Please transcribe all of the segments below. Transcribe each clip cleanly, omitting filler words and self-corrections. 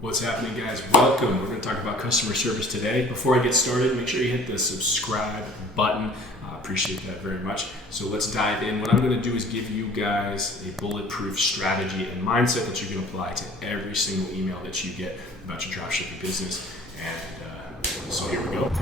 What's happening, guys? Welcome. We're going to talk about customer service today. Before I get started, make sure you hit the subscribe button. I appreciate that very much. So let's dive in. What I'm going to do is give you guys a bulletproof strategy and mindset that you can apply to every single email that you get about your dropshipping business. And so here we go.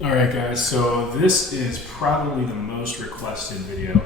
All right, guys, so this is probably the most requested video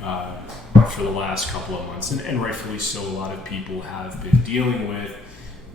for the last couple of months, and rightfully so. A lot of people have been dealing with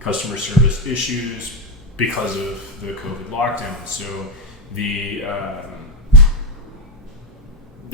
customer service issues because of the COVID lockdown. So the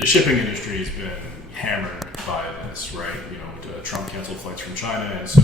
shipping industry has been hammered by this, right? Trump canceled flights from China, and so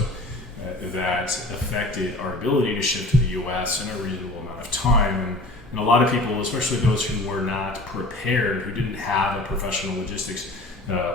that affected our ability to ship to the U.S. in a reasonable amount of time. And a lot of people, especially those who were not prepared, who didn't have a professional logistics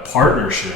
partnership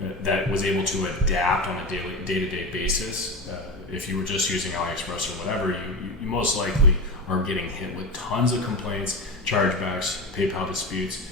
that was able to adapt on a day-to-day basis. If you were just using AliExpress or whatever, you most likely are getting hit with tons of complaints, chargebacks, PayPal disputes.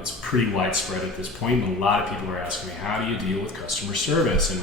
It's pretty widespread at this point, and a lot of people are asking me, how do you deal with customer service? And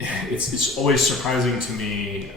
it's always surprising to me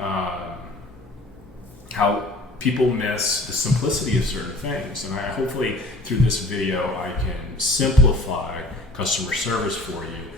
how people miss the simplicity of certain things. And hopefully through this video, I can simplify customer service for you.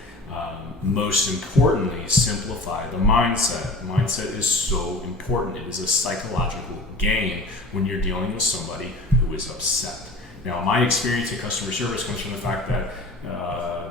Most importantly, simplify the mindset. Mindset is so important. It is a psychological game when you're dealing with somebody who is upset. Now, my experience in customer service comes from the fact that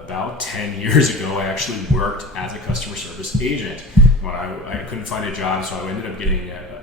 about 10 years ago, I actually worked as a customer service agent. When I couldn't find a job, so I ended up getting a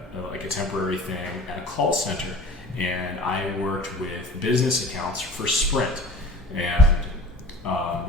temporary thing at a call center, and I worked with business accounts for Sprint. And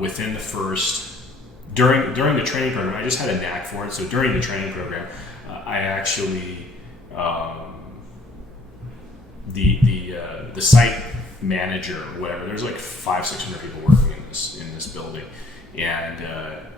within the during the training program, I just had a knack for it. So during the training program, I actually the site manager or whatever. There's like 500-600 people working in this building, and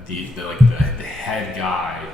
the head guy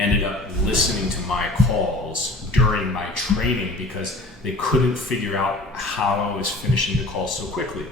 ended up listening to my calls during my training because they couldn't figure out how I was finishing the call so quickly.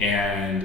And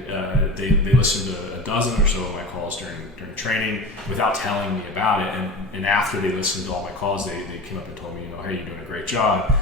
they listened to a dozen or so of my calls during training without telling me about it. And after they listened to all my calls, they came up and told me, hey, you're doing a great job.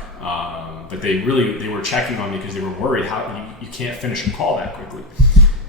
But they were checking on me because they were worried how you can't finish a call that quickly.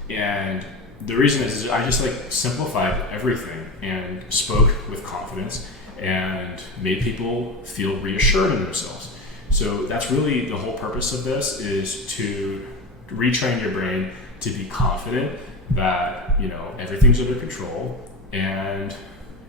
And the reason is I just simplified everything and spoke with confidence and made people feel reassured in themselves. So that's really the whole purpose of this, is to retrain your brain to be confident that everything's under control, and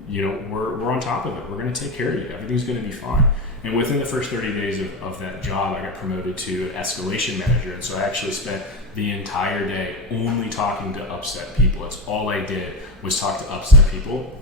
we're on top of it. We're going to take care of you. Everything's going to be fine. And within the first 30 days of that job, I got promoted to escalation manager. And so I actually spent the entire day only talking to upset people. That's all I did, was talk to upset people.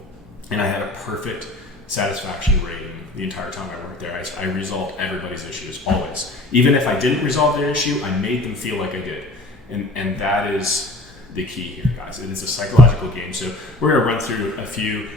And I had a perfect satisfaction rating the entire time I worked there. I resolved everybody's issues, always. Even if I didn't resolve their issue, I made them feel like I did. And that is the key here, guys. It is a psychological game. So we're going to run through a few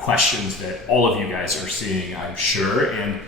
questions that all of you guys are seeing, I'm sure, and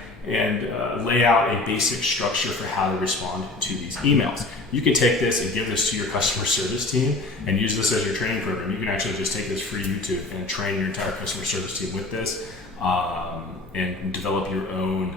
lay out a basic structure for how to respond to these emails. You can take this and give this to your customer service team and use this as your training program. You can actually just take this for YouTube and train your entire customer service team with this, and develop your own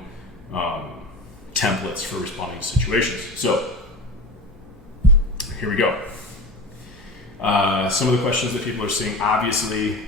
templates for responding to situations. So here we go. Some of the questions that people are seeing, obviously,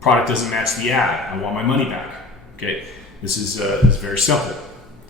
product doesn't match the ad. I want my money back. Okay, this is very simple.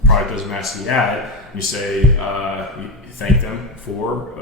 Product doesn't match the ad. You say, you thank them for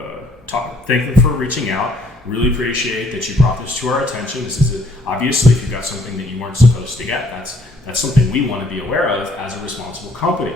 reaching out. Really appreciate that you brought this to our attention. This is obviously, if you got something that you weren't supposed to get, that's something we want to be aware of as a responsible company.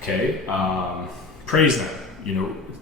Okay, praise them.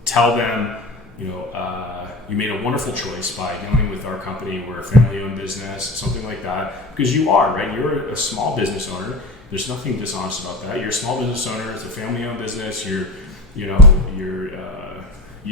Tell them, you made a wonderful choice by dealing with our company. We're a family-owned business, something like that, because you are, right? You're a small business owner. There's nothing dishonest about that. You're a small business owner. It's a family-owned business.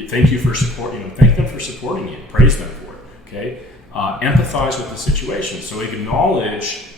Thank you for support. Thank them for supporting you. Praise them for it. Okay. Empathize with the situation. So acknowledge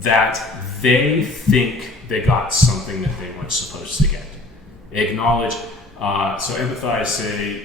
that they think they got something that they weren't supposed to get. Acknowledge. So empathize. Say,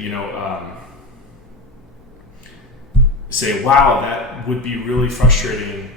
say, wow, that would be really frustrating.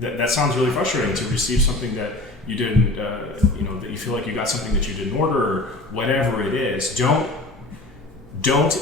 That sounds really frustrating to receive something that you didn't, that you feel like you got something that you didn't order, or whatever it is. Don't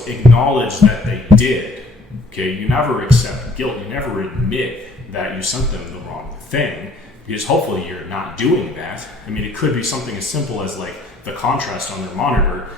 acknowledge that they did. Okay, you never accept guilt. You never admit that you sent them the wrong thing, because hopefully you're not doing that. I mean, it could be something as simple as like the contrast on their monitor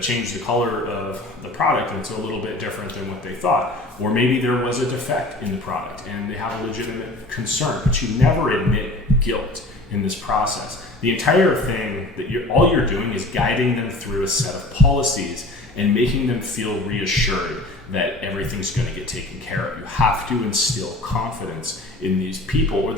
changed the color of the product and it's a little bit different than what they thought. Or maybe there was a defect in the product and they have a legitimate concern, but you never admit guilt in this process. The entire thing that all you're doing is guiding them through a set of policies and making them feel reassured that everything's going to get taken care of. You have to instill confidence in these people, or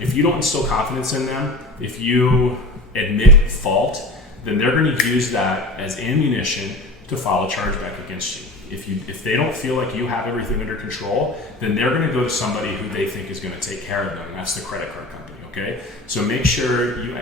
if you don't instill confidence in them, if you admit fault, then they're going to use that as ammunition to file a chargeback against you. If they don't feel like you have everything under control, then they're going to go to somebody who they think is going to take care of them, and that's the credit card company. Okay, so make sure you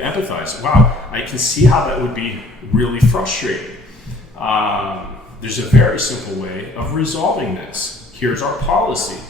empathize. Wow, I can see how that would be really frustrating. There's a very simple way of resolving this. Here's our policy.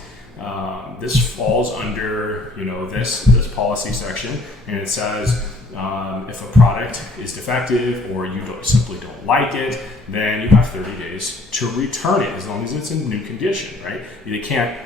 This falls under this policy section, and it says if a product is defective or you simply don't like it, then you have 30 days to return it, as long as it's in new condition, right? They can't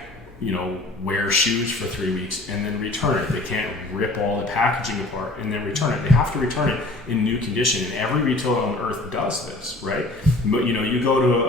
wear shoes for 3 weeks and then return it. They can't rip all the packaging apart and then return it. They have to return it in new condition, and every retailer on earth does this, right? But you go to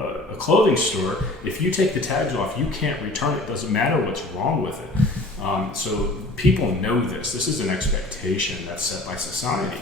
a clothing store, if you take the tags off, you can't return it. Doesn't matter what's wrong with it. So people know this. This is an expectation that's set by society.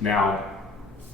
Now,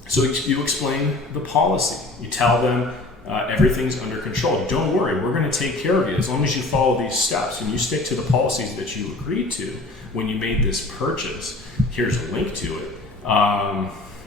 so you explain the policy. You tell them everything's under control. Don't worry, we're going to take care of you as long as you follow these steps and you stick to the policies that you agreed to when you made this purchase. Here's a link to it.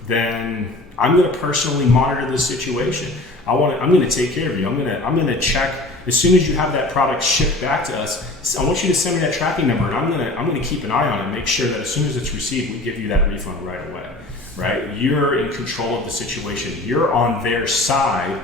Then I'm going to personally monitor this situation. I'm going to take care of you. I'm going to check as soon as you have that product shipped back to us. I want you to send me that tracking number, and I'm going to keep an eye on it and make sure that as soon as it's received, we give you that refund right away. Right? You're in control of the situation. You're on their side.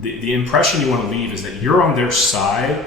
The impression you want to leave is that you're on their side,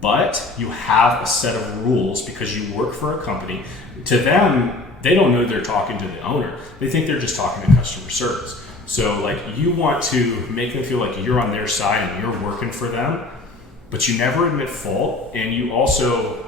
but you have a set of rules because you work for a company. To them, they don't know they're talking to the owner. They think they're just talking to customer service. So you want to make them feel like you're on their side and you're working for them, but you never admit fault, and you also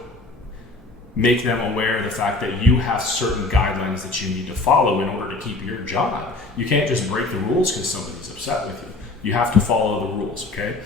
make them aware of the fact that you have certain guidelines that you need to follow in order to keep your job. You can't just break the rules because somebody's upset with you. You have to follow the rules, okay?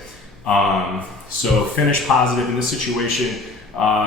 So finish positive in this situation.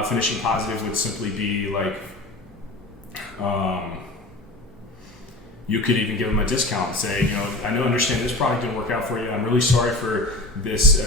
Finishing positive would simply be like, you could even give them a discount and say, understand this product didn't work out for you. I'm really sorry for this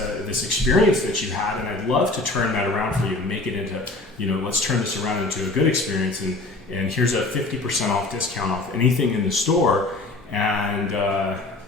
experience that you had, and I'd love to turn that around for you and make it into, let's turn this around into a good experience. And here's a 50% off discount off anything in the store. And,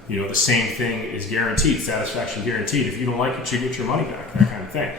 the same thing is guaranteed, satisfaction guaranteed. If you don't like it, you get your money back, that kind of thing.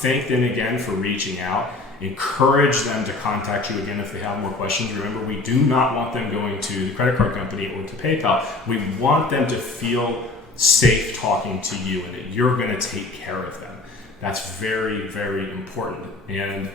Thank them again for reaching out. Encourage them to contact you again if they have more questions. Remember, we do not want them going to the credit card company or to PayPal. We want them to feel safe talking to you and that you're going to take care of them. That's very, very important. And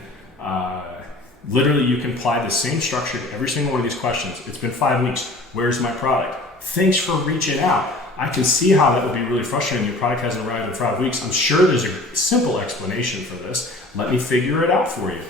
literally, you can apply the same structure to every single one of these questions. It's been 5 weeks. Where's my product? Thanks for reaching out. I can see how that would be really frustrating. Your product hasn't arrived in 5 weeks. I'm sure there's a simple explanation for this. Let me figure it out for you.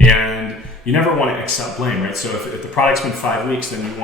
And you never want to accept blame, right? So if the product's been 5 weeks, then you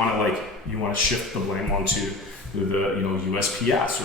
want to shift the blame onto the USPS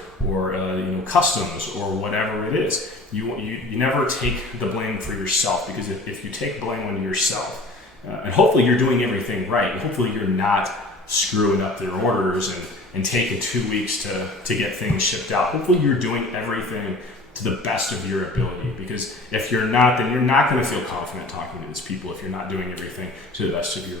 or customs or whatever it is. You never take the blame for yourself, because if you take blame on yourself, and hopefully you're doing everything right. Hopefully you're not screwing up their orders and taking 2 weeks to get things shipped out. Hopefully you're doing everything to the best of your ability, because if you're not, then you're not going to feel confident talking to these people if you're not doing everything to the best of your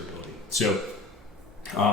ability. So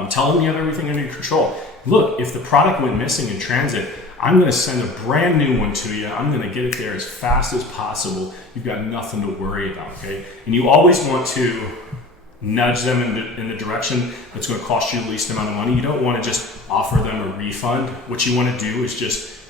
tell them you have everything under control. Look, if the product went missing in transit, I'm going to send a brand new one to you. I'm going to get it there as fast as possible. You've got nothing to worry about, okay? And you always want to nudge them in the direction that's going to cost you the least amount of money. You don't want to just offer them a refund. What you want to do is just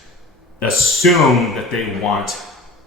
assume that they want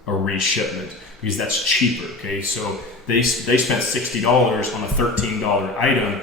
a reshipment, because that's cheaper. Okay, so they spent $60 on a $13 item.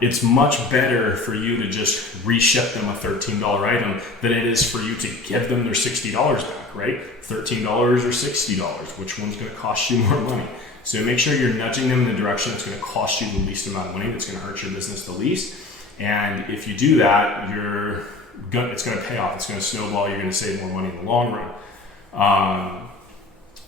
It's much better for you to just reship them a $13 item than it is for you to give them their $60 back, right? $13 or $60, which one's going to cost you more money? So make sure you're nudging them in the direction that's going to cost you the least amount of money, that's going to hurt your business the least. And if you do that, it's going to pay off. It's going to snowball. You're going to save more money in the long run.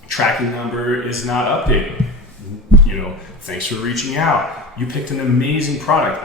Tracking number is not updating. Thanks for reaching out. You picked an amazing product.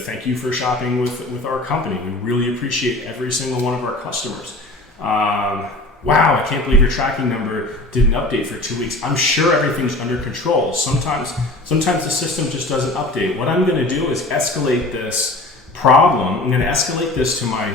Thank you for shopping with our company. We really appreciate every single one of our customers. Wow, I can't believe your tracking number didn't update for 2 weeks. I'm sure everything's under control. Sometimes the system just doesn't update. What I'm going to do is escalate this problem. I'm going to escalate this to my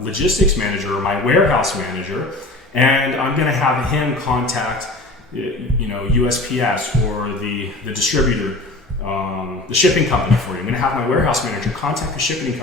logistics manager or my warehouse manager, and I'm going to have him contact USPS or the distributor, the shipping company for you. I'm going to have my warehouse manager contact the shipping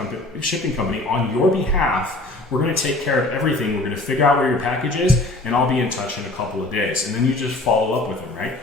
company on your behalf. We're going to take care of everything. We're going to figure out where your package is, and I'll be in touch in a couple of days. And then you just follow up with them, right?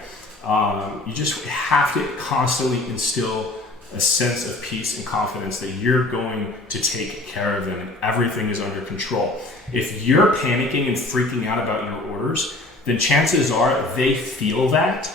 You just have to constantly instill a sense of peace and confidence that you're going to take care of them and everything is under control. If you're panicking and freaking out about your orders, then chances are they feel that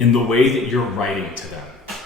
in the way that you're writing to them.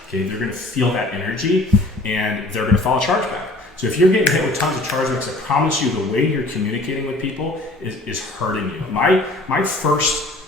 Okay, they're going to feel that energy and they're going to file a chargeback. So if you're getting hit with tons of chargebacks, I promise you the way you're communicating with people is hurting you. My first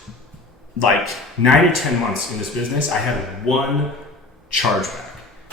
9 or 10 months in this business, I had one chargeback.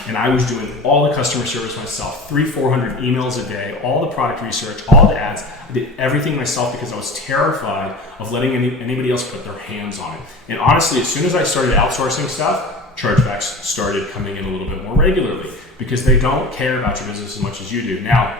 And I was doing all the customer service myself, 300-400 emails a day, all the product research, all the ads. I did everything myself because I was terrified of letting anybody else put their hands on it. And honestly, as soon as I started outsourcing stuff, chargebacks started coming in a little bit more regularly because they don't care about your business as much as you do. Now,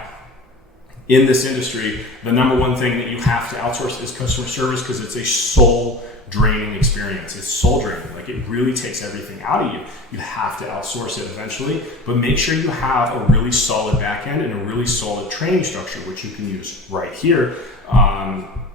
in this industry, the number one thing that you have to outsource is customer service because it's a soul draining experience. It's soul draining. It really takes everything out of you. You have to outsource it eventually, but make sure you have a really solid back end and a really solid training structure, which you can use right here.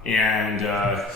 And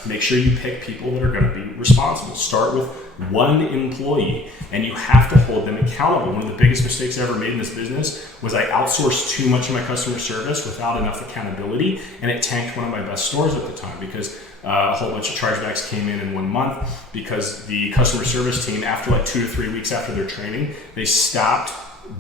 make sure you pick people that are going to be responsible. Start with one employee, and you have to hold them accountable. One of the biggest mistakes I ever made in this business was I outsourced too much of my customer service without enough accountability, and it tanked one of my best stores at the time because a whole bunch of chargebacks came in 1 month because the customer service team, after 2 to 3 weeks after their training, they stopped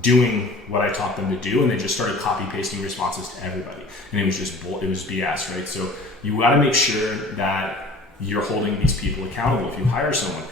doing what I taught them to do, and they just started copy pasting responses to everybody, and it was BS, right? So you got to make sure that you're holding these people accountable if you hire someone.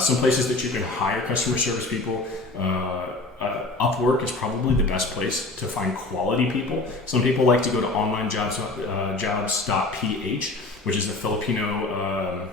Some places that you can hire customer service people, Upwork is probably the best place to find quality people. Some people like to go to onlinejobs.ph, which is a Filipino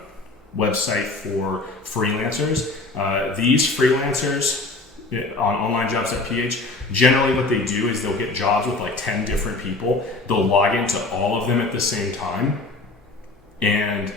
website for freelancers. These freelancers on onlinejobs.ph, generally what they do is they'll get jobs with 10 different people. They'll log into all of them at the same time, and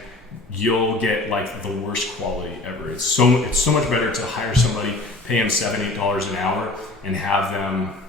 you'll get the worst quality ever. It's so much better to hire somebody, pay them $7-8 an hour, and have them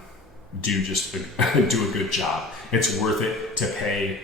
do a good job. It's worth it to pay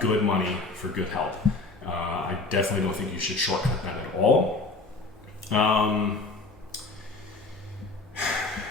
good money for good help. I definitely don't think you should shortcut that at all.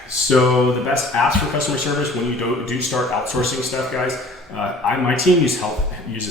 So the best apps for customer service when you do start outsourcing stuff, guys. My team uses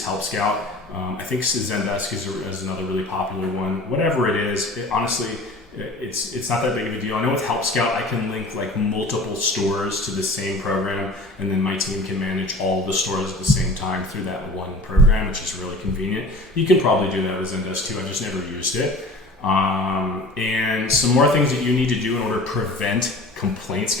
Help Scout. I think Zendesk is another really popular one. Whatever it is, honestly, it's not that big of a deal. I know with Help Scout, I can link multiple stores to the same program, and then my team can manage all the stores at the same time through that one program, which is really convenient. You can probably do that with Zendesk too. I just never used it. And some more things that you need to do in order to prevent complaints,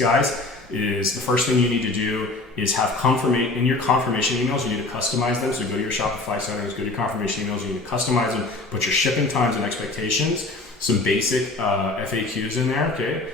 guys, is the first thing you need to do is have in your confirmation emails, you need to customize them. So go to your Shopify settings, go to your confirmation emails, you need to customize them, put your shipping times and expectations, some basic FAQs in there, okay?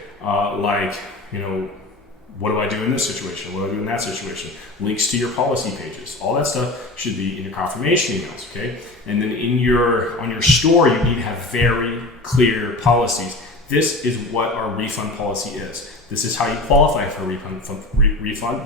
What do I do in this situation? What do I do in that situation? Links to your policy pages. All that stuff should be in your confirmation emails, okay? And then on your store, you need to have very clear policies. This is what our refund policy is. This is how you qualify for a refund.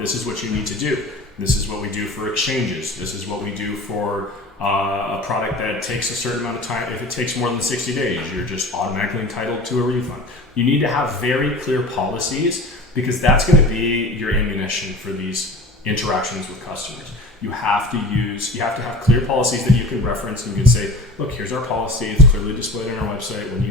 This is what you need to do. This is what we do for exchanges. This is what we do for a product that takes a certain amount of time. If it takes more than 60 days, you're just automatically entitled to a refund. You need to have very clear policies, because that's going to be your ammunition for these interactions with customers. You have to have clear policies that you can reference, and you can say, look, here's our policy. It's clearly displayed on our website. When you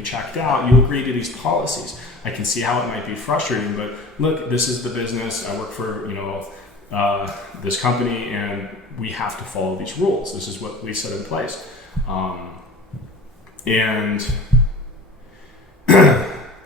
checked out, you agree to these policies. I can see how it might be frustrating, but look, this is the business. I work for, this company, and we have to follow these rules. This is what we set in place. And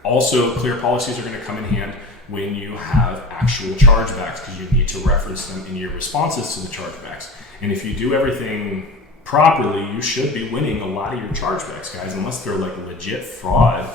also, clear policies are going to come in hand when you have actual chargebacks, because you need to reference them in your responses to the chargebacks. And if you do everything properly, you should be winning a lot of your chargebacks, guys. Unless they're like legit fraud,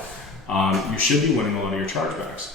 you should be winning a lot of your chargebacks.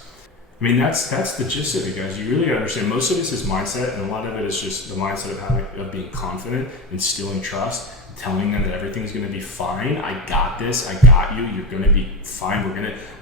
I mean, that's the gist of it, guys. You really understand. Most of this is mindset, and a lot of it is just the mindset of being confident, instilling trust, telling them that everything's going to be fine. I got this. I got you. You're going to be fine.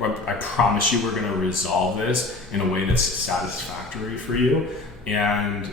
I promise you, we're going to resolve this in a way that's satisfactory for you. And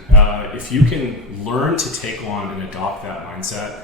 if you can learn to take on and adopt that mindset,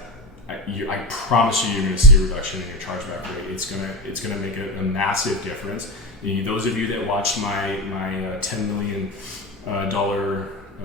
I promise you're going to see a reduction in your chargeback rate. It's going to make a massive difference. Those of you that watched my $10 million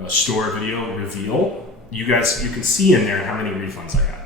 store video reveal, you can see in there how many refunds I had.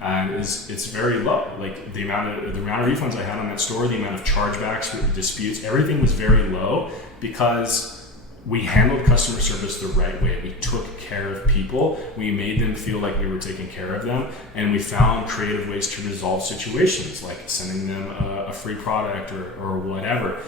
And it's very low. Like the amount of refunds I had on that store, the amount of chargebacks, disputes, everything was very low, because we handled customer service the right way. We took care of people. We made them feel like we were taking care of them, and we found creative ways to resolve situations, like sending them a free product or whatever.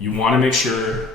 You want to make sure.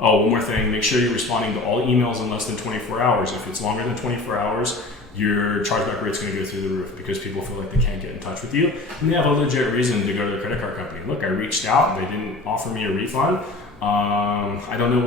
Oh, one more thing, make sure you're responding to all emails in less than 24 hours. If it's longer than 24 hours, your chargeback rate's going to go through the roof, because people feel like they can't get in touch with you, and they have a legit reason to go to the credit card company. Look, I reached out, they didn't offer me a refund. I don't know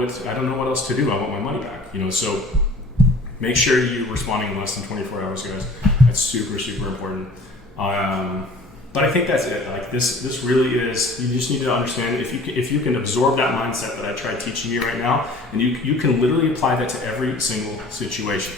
what else to do. I want my money back. So make sure you're responding in less than 24 hours, guys. That's super, super important. But I think that's it. Like this really is. You just need to understand, if you can absorb that mindset that I tried teaching you right now, and you can literally apply that to every single situation.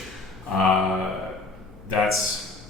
That's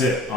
it.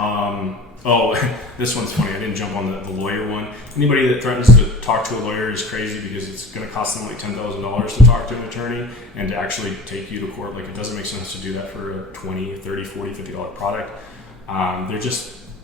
This one's funny. I didn't jump on the lawyer one. Anybody that threatens to talk to a lawyer is crazy, because it's going to cost them like $10,000 to talk to an attorney and to actually take you to court. Like, it doesn't make sense to do that for a $20, $30, $40, $50 product.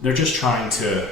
They're just trying to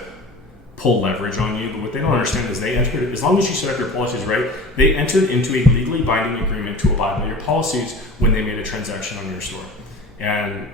pull leverage on you, but what they don't understand is as long as you set up your policies right, they entered into a legally binding agreement to abide by your policies when they made a transaction on your store. And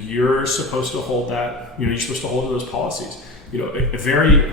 you're supposed to hold that, you're supposed to hold to those policies. Very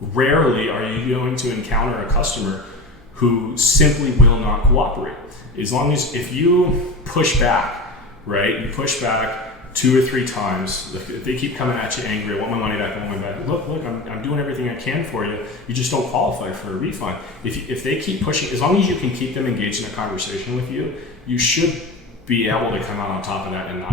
rarely are you going to encounter a customer who simply will not cooperate. If you push back, right? You push back 2 or 3 times. If they keep coming at you angry, I want my money back, I want my money back. Look, I'm doing everything I can for you. You just don't qualify for a refund. If they keep pushing, as long as you can keep them engaged in a conversation with you, you should be able to come out on top of that and not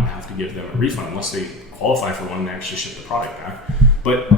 have to give them a refund, unless they qualify for one and actually ship the product back. But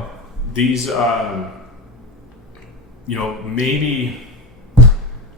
these, maybe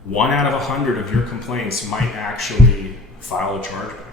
1 out of 100 of your complaints might actually file a chargeback.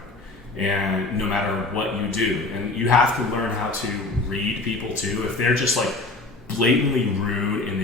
And no matter what you do, and you have to learn how to read people too. If they're just like blatantly rude and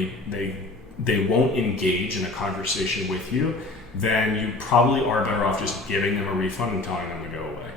they won't engage in a conversation with you, then you probably are better off just giving them a refund and telling them to go away.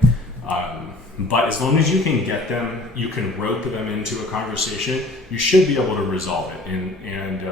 But as long as you can get them, you can rope them into a conversation, you should be able to resolve it. And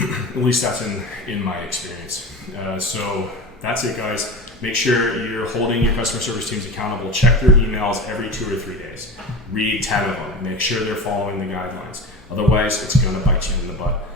at least that's in my experience. So that's it, guys. Make sure you're holding your customer service teams accountable. Check their emails every 2 or 3 days. Read 10 of them. Make sure they're following the guidelines. Otherwise, it's going to bite you in the butt.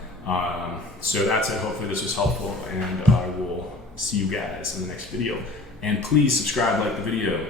So that's it. Hopefully this was helpful, and I will see you guys in the next video. And please subscribe, like the video.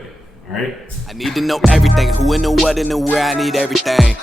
All right? I need to know everything. Who and the what and the where. I need everything.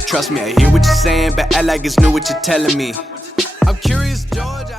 Trust me, I hear what you're saying, but I like it's new what you're telling me. I'm curious, George.